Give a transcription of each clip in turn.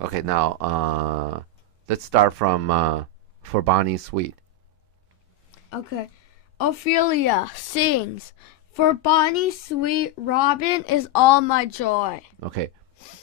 Okay, now let's start from for Bonnie Sweet. Okay. Ophelia sings, "For Bonnie sweet Robin is all my joy." Okay,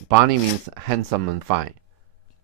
Bonnie means handsome and fine.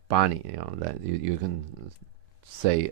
Bonnie, that you can say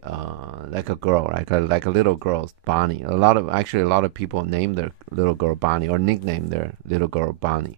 like a girl, like a little girl, Bonnie. A lot of people name their little girl Bonnie or nickname their little girl Bonnie.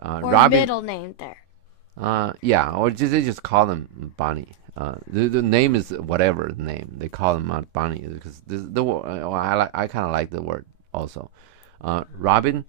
Or Robin, middle name there. yeah, or they just call them Bonnie. The name is whatever the name they call them Bonnie because I kind of like the word also. Robin,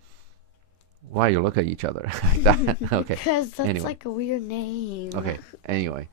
why you look at each other like that? Okay. Because that's Anyway. like a weird name. Okay. Anyway,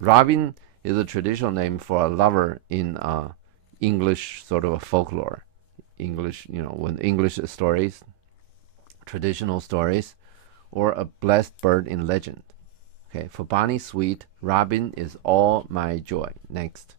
Robin is a traditional name for a lover in English sort of a folklore. English, when English stories, traditional stories, or a blessed bird in legend. Okay, for Bonnie Sweet, Robin is all my joy. Next.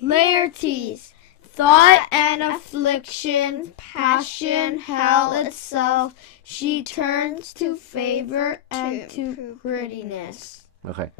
Laertes, thought and affliction, passion, hell itself, she turns to favor and to prettiness. Okay.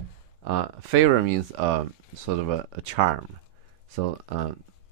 Favor means sort of a charm. So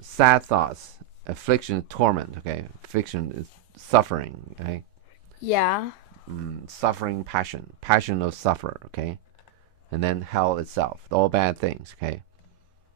sad thoughts, affliction, torment. Okay, affliction is suffering. Okay, Yeah. suffering, passion of suffer. Okay, and then hell itself, all bad things. Okay.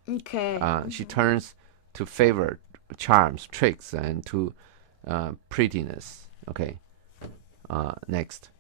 Okay. She turns to favor, charms, tricks, and to prettiness. Okay. Next.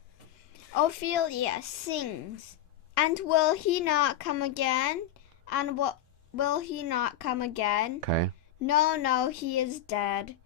Ophelia sings, "And will he not come again? And what will he not come again? Okay. No, no, he is dead.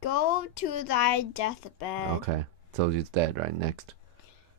Go to thy deathbed. Okay. So he's dead, right? Next.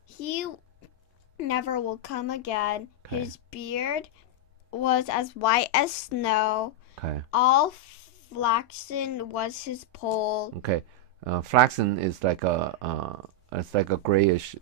He never will come again. Okay. His beard was as white as snow. Okay. All flaxen was his poll." Okay. Flaxen is like it's like a grayish,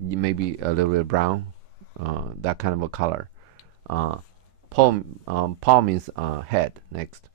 maybe a little bit brown, that kind of a color. Paul means head. Next.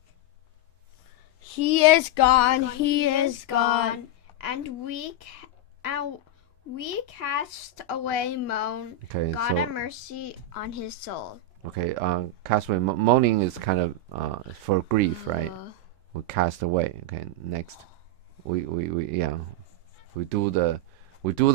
He is gone, he is gone. And we cast away moan. Okay. God So have mercy on his soul. okay. Cast away. Moaning is kind of for grief, right? We cast away. Okay. Next. We yeah. We do the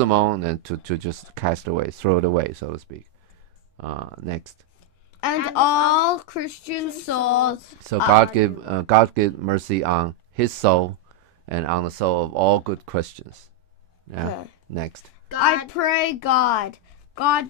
moan and to just cast away, throw it away, so to speak. Next. And all Christian souls. So God give mercy on his soul and on the soul of all good Christians. Yeah. Okay. Next. I pray God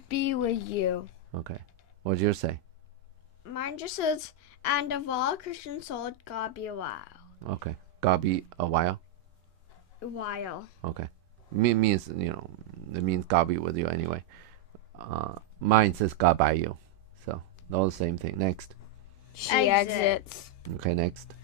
be with you. Okay. What did you say? Mine just says, "And of all Christian souls, God be a while." Okay. God be a while. While. Okay. Means it means God be with you anyway. Mine says God by you. So all the same thing. Next. She Exit. exits. Okay. Next.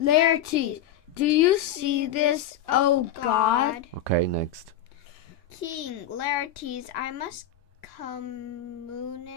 Laertes, do you see this, O God? Okay. Next. King Laertes, I must commune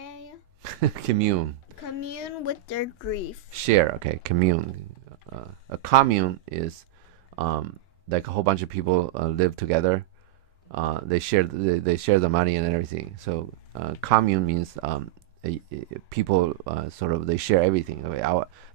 with their grief. Share. Okay. Commune. A commune is like a whole bunch of people live together. They share the money and everything. So commune means people sort of they share everything. Okay,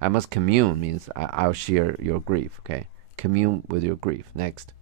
I must commune means I'll share your grief. Okay, commune with your grief. Next.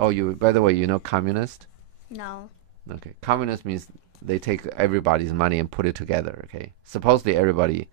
Oh, by the way, communist? No. Okay, communist means they take everybody's money and put it together. Okay, supposedly everybody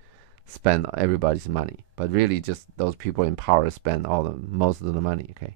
spend everybody's money, but really just those people in power spend most of the money. Okay,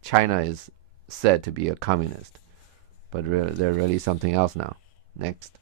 China is said to be a communist, but they're really something else now. Next.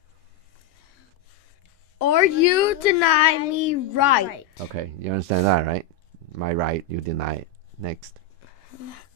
Or you deny me right. Okay, you understand that, right? My right, you deny it. Next.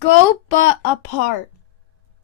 Go but apart.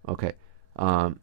Okay. Okay.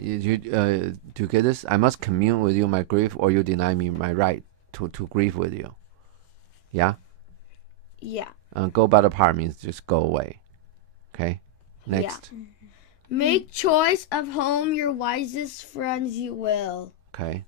Do you get this? I must commune with you my grief, or you deny me my right to grieve with you. Yeah. Yeah. Go but apart means just go away. Okay. Next. Yeah. Make choice of whom your wisest friends you will. Okay.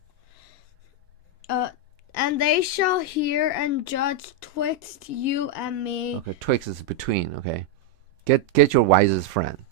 And they shall hear and judge twixt you and me. Okay. Twixt is between. Okay. Get your wisest friend.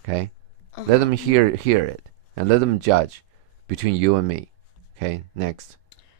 Okay. Let them hear it, and let them judge between you and me. Okay, next.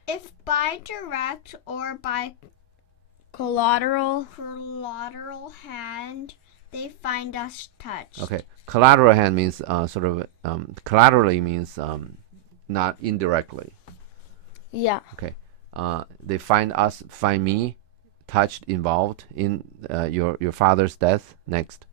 If by direct or by Collateral. hand they find us touched. Okay, collateral hand means collaterally means not indirectly. Yeah. Okay, they find me touched, involved in your father's death. Next.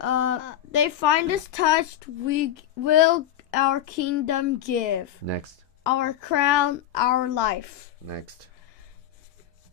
They find us touched, we will our kingdom give. Next. Our crown, our life. Next.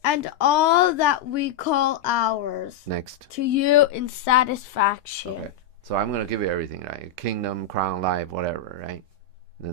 And all that we call ours. Next. To you in satisfaction. Okay. So I'm going to give you everything, right? Kingdom, crown, life, whatever, right?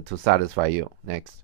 To satisfy you. Next.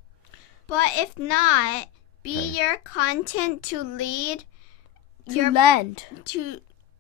But if not, be your content to lead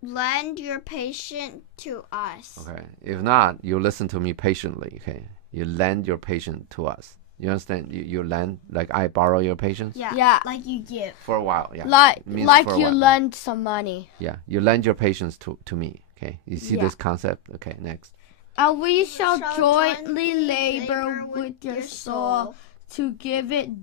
lend your patience to us. Okay. If not, you listen to me patiently. Okay. You lend your patience to us. You understand? You lend, like I borrow your patience. Yeah. Like you give. For a while. Yeah. Like you while. lend some money. Yeah. You lend your patience to me. Okay. You see Yeah. this concept? Okay. Next. And we shall jointly labor with your soul to give it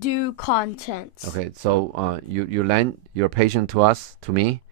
due contents. Okay. So you lend your patience to us, to me.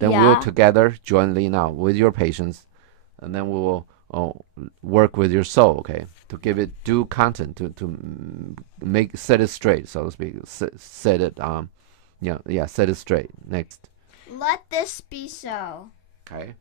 Then Yeah. we'll together jointly now with your patience, and then we will work with your soul, okay, to give it due content, to set it straight, so to speak, set it set it straight. Next. Let this be so. Okay.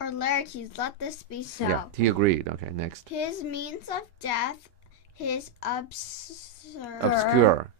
Or Laertes, let this be so. Yeah, he agreed. Okay, next. His means of death, his Obscure.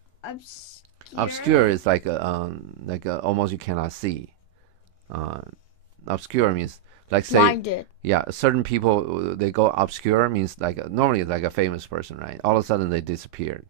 Obscure is like almost you cannot see. Obscure means like say Blinded. Yeah, certain people they go obscure means like normally it's like a famous person, right? All of a sudden they disappeared.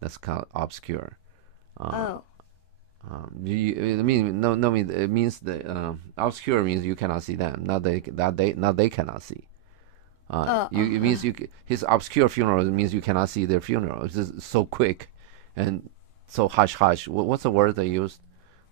That's called obscure. It means the obscure means you cannot see them. Not they cannot see. It means his obscure funeral means you cannot see their funeral. It's just so quick and so hush hush. What's the word they used?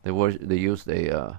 They used a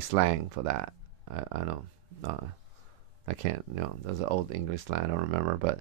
slang for that. I don't. I can't. There's an old English slang. I don't remember, but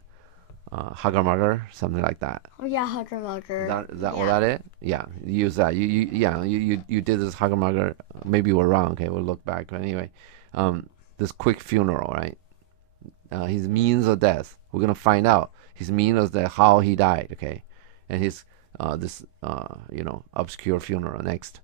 hugger mugger, something like that. Oh yeah, hugger mugger. Is that all that it? Yeah, you use that. You did this hugger mugger. Maybe we're wrong. Okay, we'll look back. But anyway, this quick funeral, right? His means of death. We're gonna find out his means of death, how he died. Okay, and his obscure funeral. Next.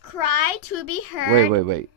Cry to be heard. Wait.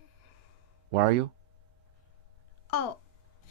Where are you? Oh.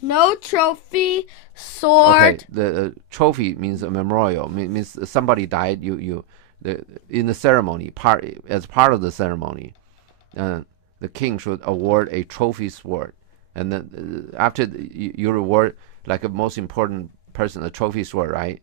No trophy, sword. Okay, the trophy means a memorial. Means somebody died. In the ceremony, as part of the ceremony, the king should award a trophy sword, and then after you reward like a most important person a trophy sword, right?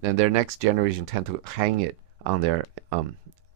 Then their next generation tend to hang it on their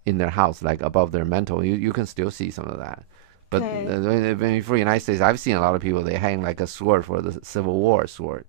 in their house, like above their mantle. You can still see some of that. But for the United States, I've seen a lot of people, they hang like a sword for the Civil War sword,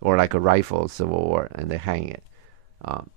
or like a rifle Civil War, and they hang it.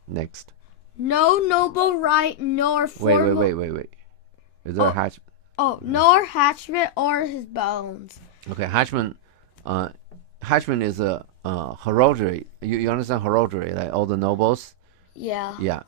Next. No noble right nor formal. Wait. Is there a hatchment? Oh, nor hatchment or his bones. Okay, hatchment. Hatchment is a heraldry. You understand heraldry, like all the nobles. Yeah. Yeah.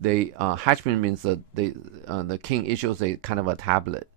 Hatchment means that the king issues a kind of a tablet.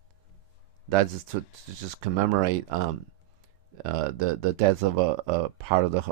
That's to just commemorate the death of a part of the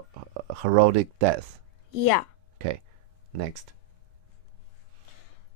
heraldic death. Yeah. Okay, next.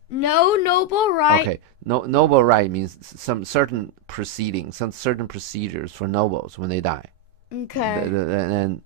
No noble right. Okay, noble right means some certain proceedings, some certain procedures for nobles when they die. Okay. And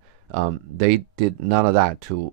they did none of that to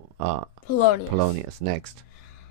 Polonius. Next.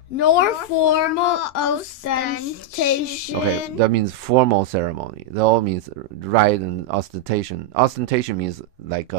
Nor formal ostentation. Okay, that means formal ceremony. That all means rite and ostentation. Ostentation means like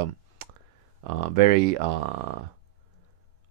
very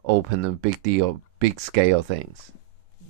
open and big deal, big scale things.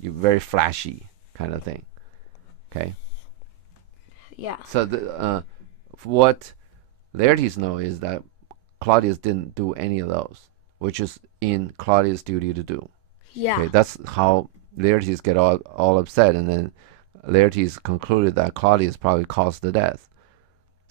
You very flashy kind of thing. Okay. Yeah. So what Laertes know is that Claudius didn't do any of those, which is in Claudius' duty to do. Yeah. Okay, that's how Laertes get all upset, and then Laertes concluded that Claudius probably caused the death.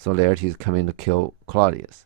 So Laertes come in to kill Claudius.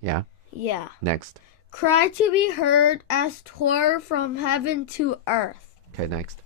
Yeah. Yeah. Next. Cry to be heard as twere from heaven to earth. Okay. Next.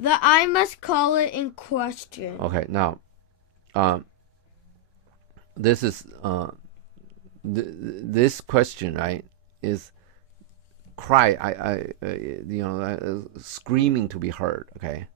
That I must call it in question. Okay. Now, this is this question, right? Is cry. Screaming to be heard. Okay.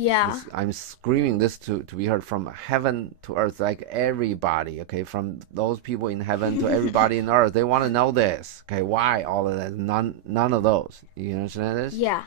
Yeah. I'm screaming this to be heard from heaven to earth, like everybody, okay? From those people in heaven to everybody in earth. They want to know this, okay? Why all of that? None of those. You understand this? Yeah.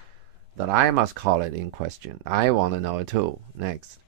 That I must call it in question. I want to know it too. Next.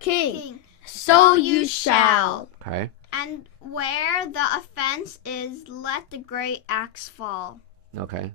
King, so you shall. Okay. And where the offense is, let the great axe fall. Okay.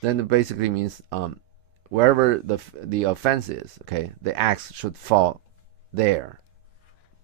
Then it basically means wherever the offense is, okay, the axe should fall there.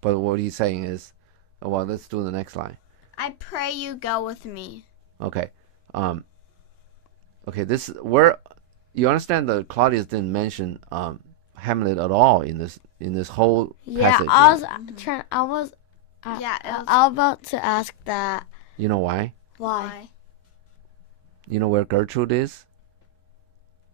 But what he's saying is, well, let's do the next line. I pray you go with me. Okay. Okay, this where you understand that Claudius didn't mention Hamlet at all in this whole passage. I was about to ask that. You know why? Why? You know where Gertrude is?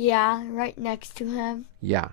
Yeah, right next to him. Yeah.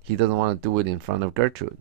He doesn't want to do it in front of Gertrude.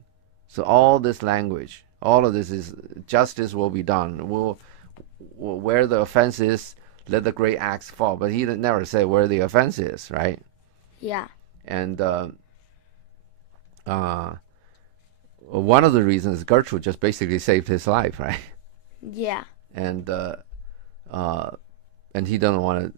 So all this language, all of this is justice will be done. Where the offense is, let the great axe fall. But he never said where the offense is, right? Yeah. And one of the reasons Gertrude just basically saved his life, right? Yeah. And he doesn't want to.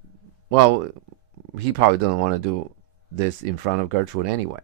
Well, he probably doesn't want to do this in front of Gertrude anyway,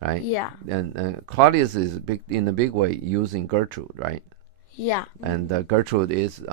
right? Yeah. And Claudius is in a big way using Gertrude, right? Yeah. And Gertrude is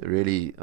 really,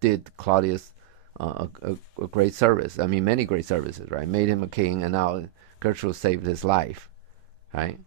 did Claudius a great service. I mean, many great services, right? Made him a king, and now Gertrude saved his life, right?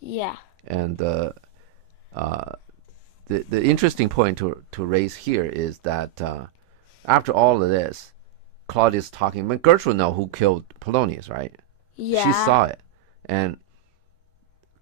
Yeah. And the interesting point to raise here is that after all of this, Claudius talking, but Gertrude know who killed Polonius, right? Yeah. She saw it. And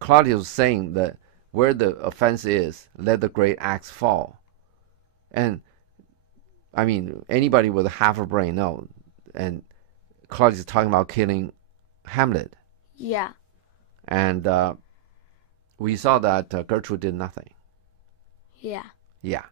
Claudius was saying that where the offense is, let the great axe fall. And, I mean, anybody with half a brain knows. And Claudius is talking about killing Hamlet. Yeah. And we saw that Gertrude did nothing. Yeah. Yeah.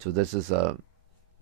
So this is a...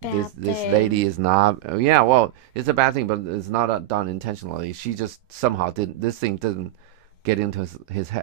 This thing. lady is not. Yeah, well, it's a bad thing, but it's not done intentionally. She just somehow didn't. This thing didn't get into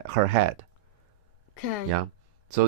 her head. Okay. Yeah. So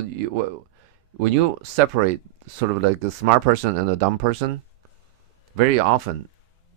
when you separate sort of like the smart person and the dumb person, very often,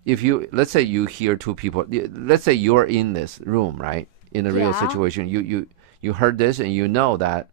if you let's say you hear two people, let's say you're in this room, right, in a real situation, you heard this and you know that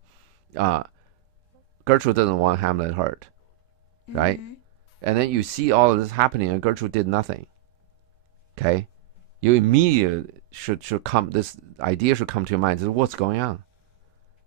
Gertrude doesn't want Hamlet hurt, right? Mm-hmm. And then you see all of this happening, and Gertrude did nothing. Okay, you immediately should come. This idea should come to your mind: what's going on?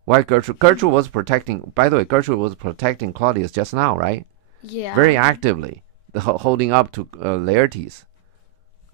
Why Gertrude? Gertrude was protecting. By the way, Gertrude was protecting Claudius just now, right? Yeah. Very actively, holding up to Laertes,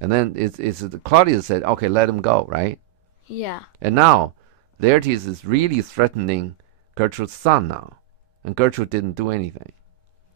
and then it's Claudius said, "Okay, let him go," right? Yeah. And now Laertes is really threatening Gertrude's son now, and Gertrude didn't do anything.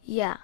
Yeah.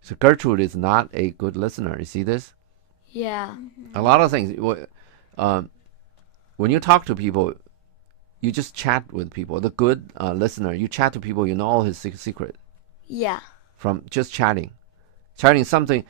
So Gertrude is not a good listener. You see this? Yeah. A lot of things. When you talk to people, you just chat with people. The good listener, you chat to people, you know all his secret. Yeah. From just chatting something,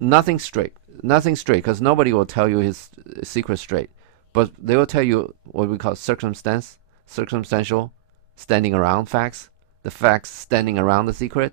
nothing straight, because nobody will tell you his secret straight. But they will tell you what we call circumstantial, standing around facts. The facts standing around the secret.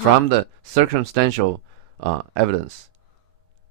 From the circumstantial evidence,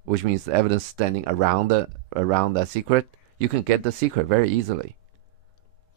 which means the evidence standing around that secret, you can get the secret very easily.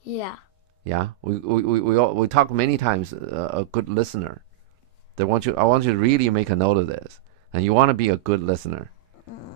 Yeah. Yeah. We talk many times. A good listener. I want you to really make a note of this, and you want to be a good listener.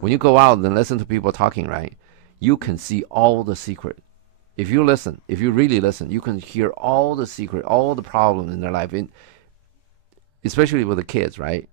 When you go out and listen to people talking, right, you can see all the secret. If you really listen, you can hear all the secret, all the problems in their life. Especially with the kids, right?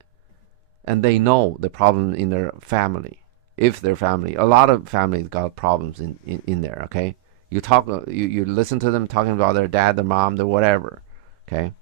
And they know the problem in their family. If their family, a lot of families got problems in there, okay? You talk, you listen to them talking about their dad, their mom, their whatever. Okay,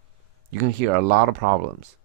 you can hear a lot of problems.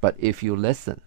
But if you listen,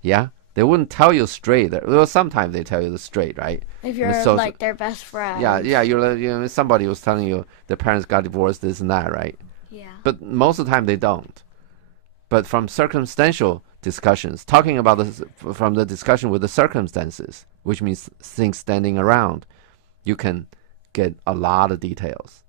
yeah, they wouldn't tell you straight. Well, sometimes they tell you the straight, right? If you're like their best friend. Yeah. Somebody was telling you their parents got divorced, this and that, right? Yeah. But most of the time they don't. But from circumstantial discussions, talking about this from the discussion with the circumstances, which means things standing around, you can get a lot of details.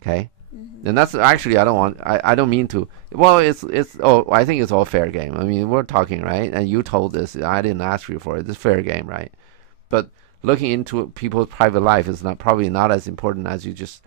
Okay? And that's actually, I don't mean to, well, I think it's all fair game. I mean, we're talking, right? And you told this, I didn't ask you for it. It's fair game, right? But looking into people's private life is probably not as important as you just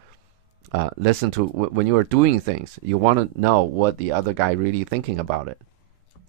listen to when you are doing things. You want to know what the other guy really thinking about it.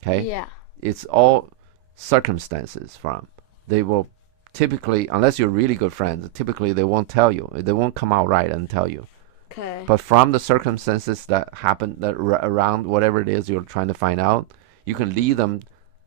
Okay? Yeah. It's all circumstances from. They will typically, unless you're really good friends, typically they won't tell you. They won't come out right and tell you. Okay. But from the circumstances that happen around whatever it is you're trying to find out, you can lead them.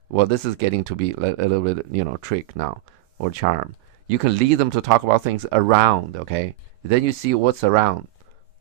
Well, this is getting to be a little bit, trick now or charm. You can lead them to talk about things around. Okay. Then you see what's around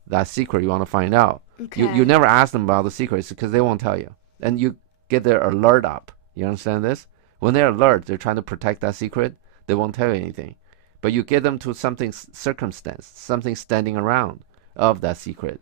that secret you want to find out. Okay. You never ask them about the secrets because they won't tell you, and you get their alert up. You understand this? When they're alert, they're trying to protect that secret. They won't tell you anything, but you get them to something circumstance, something standing around of that secret.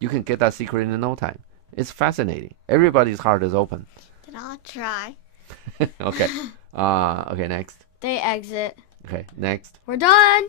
You can get that secret in no time. It's fascinating. Everybody's heart is open. Then I'll try. Okay. Okay, next. They exit. Okay, next. We're done.